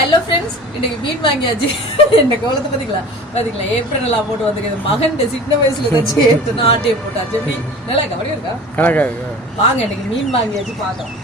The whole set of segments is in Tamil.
ஹலோ ஃப்ரெண்ட்ஸ், இன்னைக்கு மீன் வாங்கியாச்சு. இந்த கோலத்தை பார்த்தீங்களா ஏப்ரல் எல்லாம் போட்டு வந்துருக்கு. மகன் சின்ன வயசுல தச்சு ஆட்டையை போட்டாச்சு. எப்படி நல்லா கவனியா இருக்கா? வாங்க, இன்னைக்கு மீன் வாங்கியாச்சு, பார்க்கலாம்.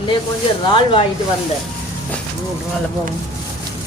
இல்லையே கொஞ்சம் இறால் வாங்கிட்டு வந்தேன்.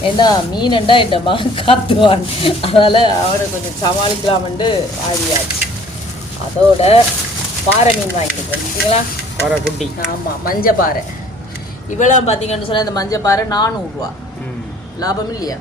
ஏன்னா மீனண்டா இந்த மகன் காத்துவான், அதனால் அவரை கொஞ்சம் சமாளிக்கலாம்னு வாங்கியாச்சு. அதோட பாறை மீன் வாங்கிட்டு வந்துட்டீங்களா? பாறை குட்டி. ஆமாம், மஞ்சள் பாறை. இவ்வளோ பார்த்தீங்கன்னு சொன்னால் இந்த மஞ்சள் பாறை 400 ரூபா. லாபம் இல்லையா?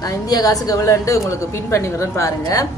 நான் இந்தியா காசுக்கு எவ்வளோன்ட்டு உங்களுக்கு பின் பண்ணி விடுறேன்னு பாருங்கள்.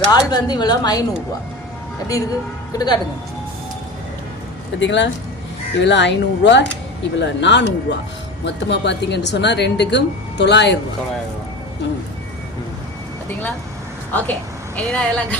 இறால் வந்து இவ்வளோ 500 ரூபா. எப்படி இருக்குது? கிட்ட காட்டுங்க. பார்த்தீங்களா? இவ்வளோ 500 ரூபா, இவ்வளோ 400 ரூபா. மொத்தமாக பார்த்தீங்கன்னு சொன்னால் ரெண்டுக்கும் 900 ரூபா. பார்த்தீங்களா? ஓகே, ஏன்னா எல்லாம்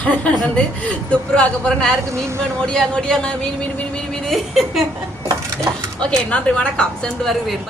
வந்து துப்புராக்க போகிறேன். யாருக்கு மீன் வேணும்? ஓடியாங்க மீன். ஓகே, நன்றி, வணக்கம். சென்று வருகிறேன்.